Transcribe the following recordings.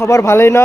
খবৰ ভালেই ন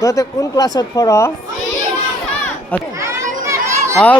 তহঁতে কোন ক্লাছত পঢ়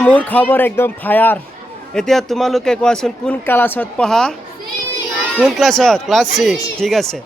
মোৰ খবৰ একদম ফায়াৰ এতিয়া তোমালোকে কোৱাচোন কোন ক্লাছত পঢ়া কোন ক্লাছত ক্লাছ 6 ঠিক আছে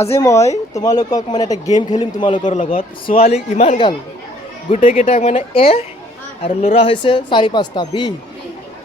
আজি মই তোমালোকক মানে এটা গেম খেলিম তোমালোকৰ লগত ছোৱালী ইমান গাল গোটেইকেইটাক মানে এ আৰু ল'ৰা হৈছে 4-5টা বি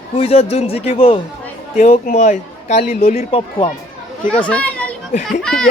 কুইজত যোন জিকিব তেওঁক মই কালি ললিৰ পপ খুৱাম ঠিক আছে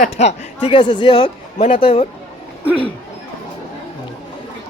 এটা ঠিক আছে যি হওক মানে তই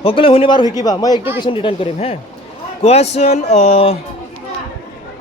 সকলোৱে শুনিবা আৰু শিকিবা মই একটা কুৱেশ্যন ৰিটাৰ্ণ কৰিম হে কোৱাচোন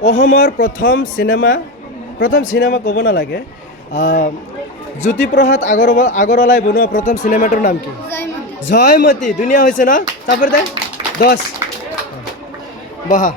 অসমৰ প্ৰথম চিনেমা ক'ব নালাগে জ্যোতিপ্ৰসাদ আগৰৱালাই বনোৱা প্ৰথম চিনেমাটোৰ নাম কি জয়মতী ধুনীয়া হৈছে ন তাৰপৰে দে 10 বহা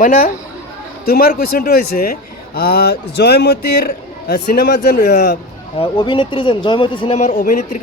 মানে তোমাৰ কুৱেশ্যনটো হৈছে জয়মতীৰ চিনেমাত যেন অভিনেত্ৰী যেন জয়মতী চিনেমাৰ অভিনেত্ৰী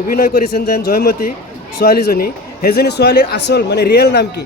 অভিনয় কৰিছেন যেন জয়মতী ছোৱালীজনী সেইজনী ছোৱালীৰ আচল মানে ৰিয়েল নাম কি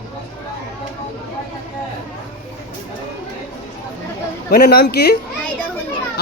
মানে নাম কি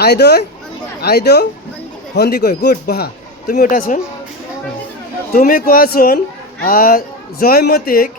আইদৈ সন্দিকৈ গুড বহা তুমি উঠাচোন তুমি কোৱাচোন জয়মতীক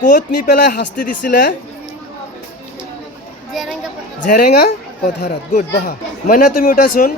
ক'ত নি পেলাই শাস্তি দিছিলে জেৰেঙা পথাৰত গুড বহা মানে তুমি উঠাচোন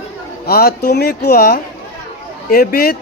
তুমি কোৱা এবিধ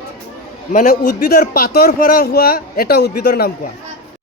মানে উদ্ভিদৰ পাতৰ পৰা হোৱা এটা উদ্ভিদৰ নাম কোৱা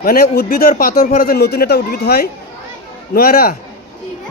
মানে উদ্ভিদৰ পাতৰ পৰা যে নতুন এটা উদ্ভিদ হয় নোৱাৰা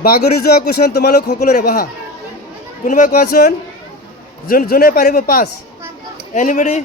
বাগৰি যোৱা কুৱেশ্যন তোমালোক সকলোৰে বহা কোনোবাই কোৱাচোন যোনে পাৰিব পাছ এনিবডি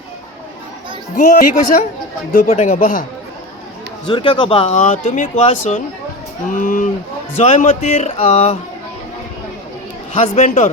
গুড কি কৈছা দুপটেঙা বহা জোৰকে ক'বা তুমি কোৱাচোন জয়মতীৰ হাজবেণ্ডৰ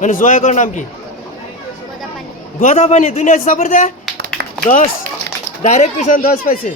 মানে জয়াকৰ নাম কি গদাপানী দুনিয়া চাপৰ দে 10 ডাইৰেক্ট কুৱেশ্যন 10 পাইছে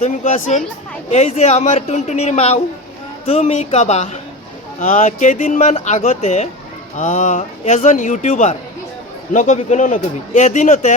তুমি কোৱাচোন এই যে আমাৰ টুনটুনিৰ মাও তুমি কবা কেইদিনমান আগতে এজন ইউটিউবাৰ নকবি কোনো নকবি এদিনতে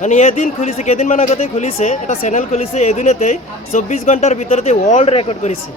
মানে এদিন খুলিছে কেইদিনমান আগতে খুলিছে এটা চেনেল খুলিছে এদিনতেই 24 ঘণ্টাৰ ভিতৰতে ৱৰ্ল্ড ৰেকৰ্ড কৰিছে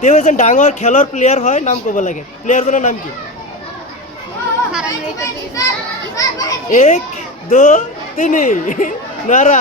তেওঁ এজন ডাঙৰ খেলৰ প্লেয়াৰ হয় নাম ক'ব লাগে প্লেয়াৰজনৰ নাম কি 1 2 3 নোৱাৰা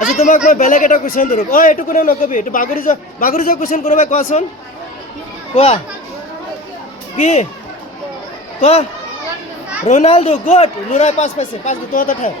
আচ্ছা তোমাক মই বেলেগ এটা কুৱেশ্যন ধৰো এইটো কোনো নকবি এইটো বাগৰি যোৱা কুৱেশ্যন কোনোবাই কোৱাচোন কোৱা কি কোৱা রোনাল্ডো গুড লুরাই পাস পাইছে পাস দুটো ঠাই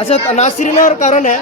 আচ্ছা নাসরিনের কারণে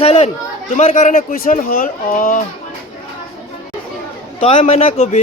সাইলেন্ট তোমার কারণে কুয়েশন হল তই মানে কবি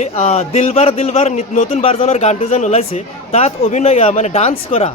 দিলবার নতুন ভার্জনের গানটো যেন ওলাইছে তাত অভিনয় মানে ডান্স করা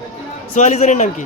ছোৱালীজনীৰ নাম কি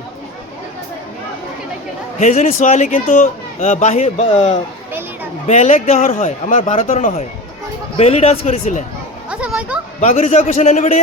সেইজনী ছোৱালী কিন্তু বেলেগ দেশৰ হয় আমাৰ ভাৰতৰ নহয় বেলি ডান্স কৰিছিলে বাগৰি যোৱা কুৱেশ্যন এনিবডি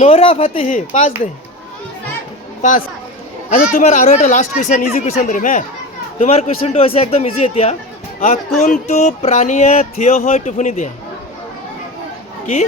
নোরা ফাতেহি পাঁচ দে পাঁচ আচ্ছা তোমার আরো একটা লাস্ট কুয়েশন ইজি কুয়েশন ধরিম হ্যাঁ তোমার কুয়েশনটা হয়েছে একদম ইজি এতিয়া কোনটো প্রাণীয়ে থিয় হয় টোপনি দিয়ে কি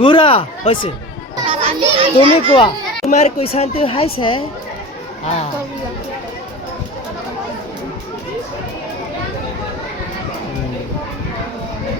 গুড়া হয়েছে তুমি কোয়া তোমার কুয়েশনটো হাইছে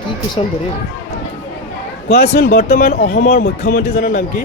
কি কুয়েশন ধরিম কোৱাচোন বৰ্তমান অসমৰ মুখ্যমন্ত্ৰীজনৰ নাম কি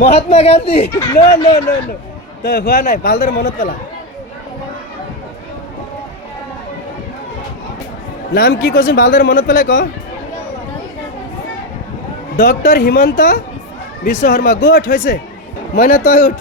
মহাত্মা গান্ধী ন তই হোৱা নাই ভালদৰে মনত পেলা নাম কি কচোন ভালদৰে মনত পেলাই ক ডক্টৰ হিমন্ত বিশ্ব শৰ্মা গুড হৈছে মইনা তই উঠ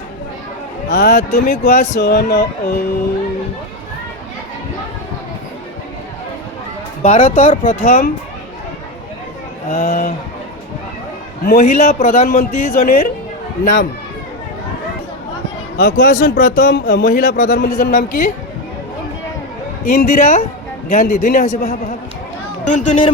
তুমি কোৱাচোন ভাৰতৰ প্ৰথম মহিলা প্ৰধানমন্ত্ৰীজনীৰ নাম কোৱাচোন প্ৰথম মহিলা প্ৰধানমন্ত্ৰীজনৰ নাম কি ইন্দিৰা গান্ধী ধুনীয়া হৈছে বহা টুনটুনিৰ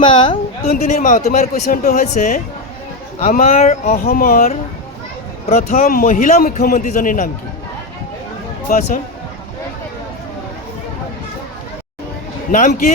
মা তোমাৰ কুৱেশ্যনটো হৈছে আমাৰ অসমৰ প্ৰথম মহিলা মুখ্যমন্ত্ৰীজনীৰ নাম কি কোৱাচোন নাম কি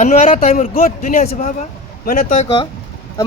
আনোৱাৰা টাইমুৰ গুড ধুনীয়া হৈছে বহা মানে তই ক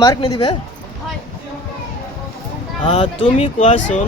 মাৰ্ক নিদিবে তুমি কোৱাচোন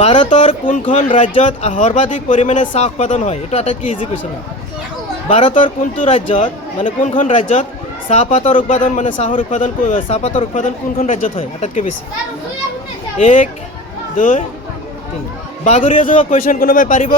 ভাৰতৰ কোনখন ৰাজ্যত সৰ্বাধিক পৰিমাণে চাহ উৎপাদন হয় এইটো আটাইতকৈ ইজি কুৱেশ্যন ভাৰতৰ কোনটো ৰাজ্যত মানে কোনখন ৰাজ্যত চাহপাতৰ উৎপাদন মানে চাহপাতৰ উৎপাদন কোনখন ৰাজ্যত হয় আটাইতকৈ বেছি? 1 2 3 বাগৰিয়া যোৱা কুৱেশ্যন কোনোবাই পাৰিব?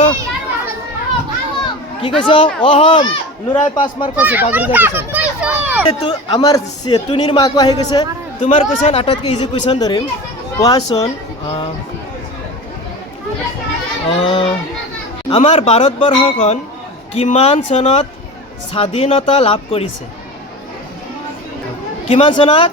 কি কৈছ? অহম লুৰাই 5 মাৰ্ক পাইছে বাগৰি যোৱা কুৱেশ্যন। আমাৰ টুনিৰ মাকো আহি গৈছে। তোমাৰ কুৱেশ্যন আটাইতকৈ ইজি কুৱেশ্যন ধৰিম। কোৱাচোন আমাৰ ভাৰতবৰ্ষখন কিমান চনত স্বাধীনতা লাভ কৰিছে? কিমান চনত?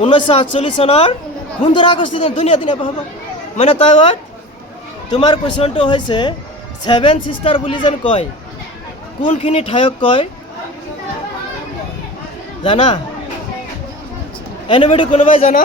1948 চনৰ 15 আগষ্ট ধুনীয়া ধুনীয়া হ'ব মানে তাই তোমাৰ কুৱেশ্যনটো হৈছে 7 চিষ্টাৰ বুলি যেন কয় কোনখিনি ঠাইক কয় জানা? এনিবডি কোনোবাই জানা?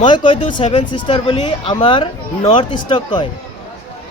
মই কৈ দিওঁ 7 চিষ্টাৰ বুলি আমাৰ নৰ্থ ইষ্টক কয়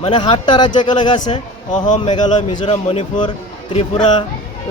মানে 7টা ৰাজ্য একেলগে আছে অসম মেঘালয় মিজোৰাম মণিপুৰ ত্ৰিপুৰা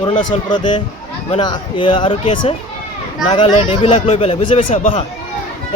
অৰুণাচল প্ৰদেশ মানে আৰু কি আছে নাগালেণ্ড এইবিলাক লৈ পেলাই বুজি পাইছা? বহা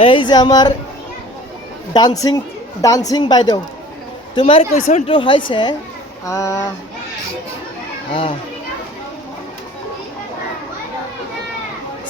এই যে আমাৰ ডান্সিং বাইদেউ তোমাৰ কুৱেশ্যনটো হৈছে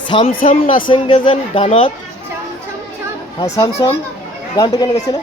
চাম চাম নাচেংগে যেন গানত চাম চাম গানটো কেনে গৈছিলে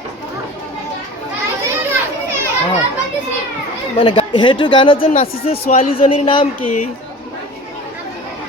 মানে সেইটো গানত যেন নাচিছে ছোৱালীজনীৰ নাম কি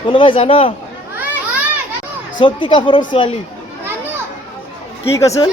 কোনোবাই জানা? শক্তি কাপুৰৰ ছোৱালী কি কচোন?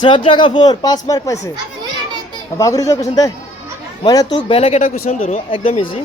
শ্ৰদ্ধা কাপুৰ 5 মাৰ্ক পাইছে। বাগৰি যোৱা কুৱেশ্যন দে মানে তোক বেলেগ এটা কুৱেশ্যন ধৰোঁ একদম ইজি।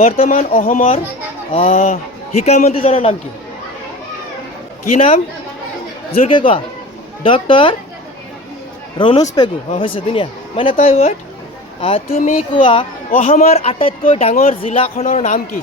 বৰ্তমান অসমৰ শিক্ষামন্ত্ৰীজনৰ নাম কি? কি নাম? জোৰকে কোৱা। ডক্টৰ ৰণোজ পেগু হৈছে ধুনীয়া মানে তই তুমি কোৱা অসমৰ আটাইতকৈ ডাঙৰ জিলাখনৰ নাম কি?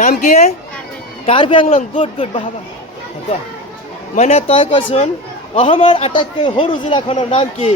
নাম কি? কাৰ্বি আংলং গুড গুড বাহ বাহ কোৱা মানে তই কচোন অসমৰ আটাইতকৈ সৰু জিলাখনৰ নাম কি?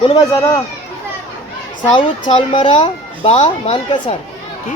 কোনোবাই জানা? সাউথ চালমাৰা বা মানকাছাৰ কি?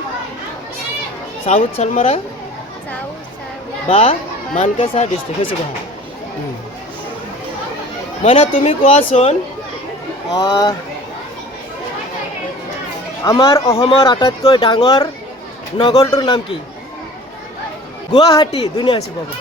সাউথ চালমাৰা বা মানকাছাৰ ডিষ্ট্ৰিক্ট হৈছে কোৱা মানে তুমি কোৱাচোন আমাৰ অসমৰ আটাইতকৈ ডাঙৰ নগৰটোৰ নাম কি? গুৱাহাটী ধুনীয়া হৈছে বাবু।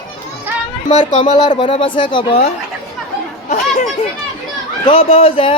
আমাৰ কমলাৰ বনবাসে ক'ব যে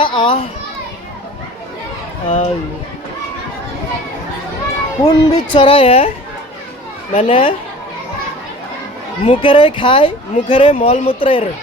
কোনবিধ চৰাইয়ে মানে মুখেৰে খাই মুখেৰে মল মূত্ৰ এৰে?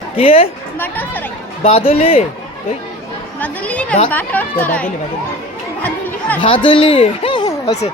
কি? বাদুলি ভাদুলি হৈছে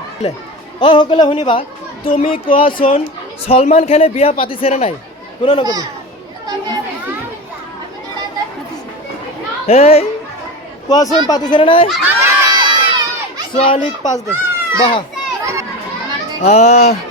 সকলে শুনিবা। তুমি কোৱাচোন সলমান খানে বিয়া পাতিছেনে নাই? কোনো নকবি এই কোৱাচোন পাতিছেনে নাই? ছোৱালীক 5 দে বহা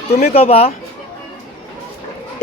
তুমি ক'বা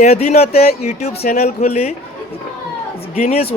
এদিনতে ইউটিউব চেনেল খুলি গিনিজ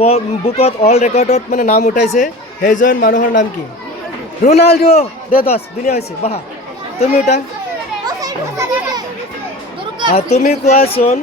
বুকত অল ৰেকৰ্ডত মানে নাম উঠাইছে সেইজন মানুহৰ নাম কি? ৰোনাল্ডো দে 10 ধুনীয়া হৈছে বহা তুমি উঠা তুমি কোৱাচোন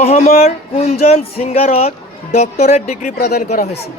অসমৰ কোনজন ছিংগাৰক ডক্টৰেট ডিগ্ৰী প্ৰদান কৰা হৈছে?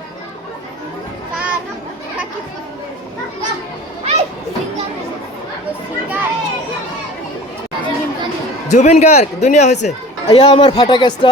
জুবিন গাৰ্গ ধুনীয়া হৈছে। এয়া আমাৰ ফাটাকেষ্ট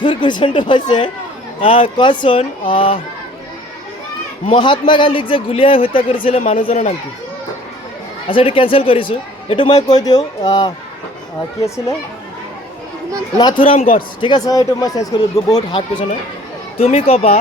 তোৰ কুৱেশ্যনটো হৈছে কোৱাচোন মহাত্মা গান্ধীক যে গুলীয়াই হত্যা কৰিছিলে মানুহজনৰ নাম কি? আচ্ছা এইটো কেঞ্চেল কৰিছোঁ এইটো মই কৈ দিওঁ কি আছিলে নাথুৰাম গডছ ঠিক আছে এইটো মই চেঞ্জ কৰি দিওঁ বহুত হাৰ্ড কুৱেশ্যন হয়। তুমি ক'বা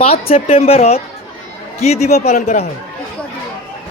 5 ছেপ্টেম্বৰত কি দিৱস পালন কৰা হয়?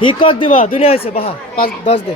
শিক্ষক দিৱস ধুনীয়া হৈছে বহা 5-10 দে।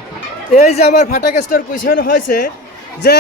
এই যে আমাৰ ফাটাকেষ্টৰ কুৱেশ্যন হৈছে যে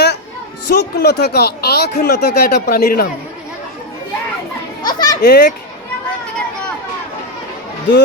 চুক নথকা আখ নথকা এটা প্ৰাণীৰ নাম। 1 2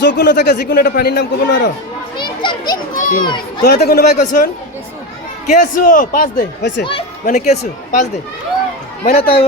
চকু নথকা যিকোনো এটা প্ৰাণীৰ নাম ক'ব নোৱাৰ? 3 তহঁতে কোনোবাই কচোন? কেঁচু 5 দে হৈছে মানে কেঁচু 5 দে মানে তই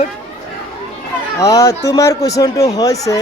তোমাৰ কুৱেশ্যনটো হৈছে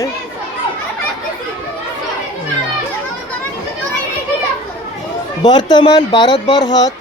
বৰ্তমান ভাৰতবৰ্ষত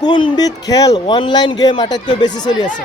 কোনবিধ খেল অনলাইন গেম আটাইতকৈ বেছি চলি আছে?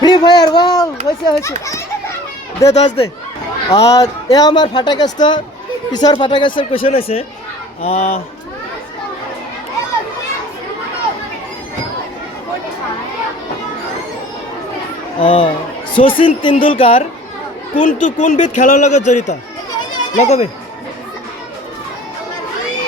Free fire. ৱাও, হৈছে দে 10 দে। এয়া আমাৰ ফাটাকাষ্ট পিছৰ ফাটাকাষ্টৰ কুৱেশ্যন আছে। শচীন তেণ্ডুলকাৰ কোনবিধ খেলৰ লগত জড়িত? নকবি।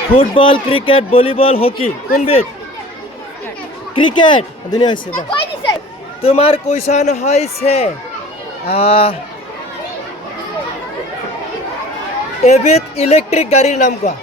ফুটবল, ক্ৰিকেট, ভলীবল, হকি, কোনবিধ? ক্ৰিকেট। ধুনীয়া হৈছে। তোমাৰ কুৱেশ্যন হৈছে এবিধ ইলেক্ট্ৰিক গাড়ীৰ নাম কোৱা।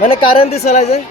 মানে কাৰেণ্ট দি চলাই যায়,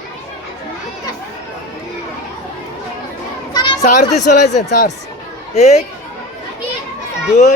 চাৰ্জ দি চলাই যায়, চাৰ্জ। 1 2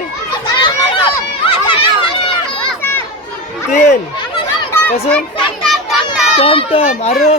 3 কচোন। টমটম আৰু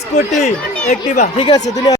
স্কুটি, এক্টিভা। ঠিক আছে, ধুনীয়া।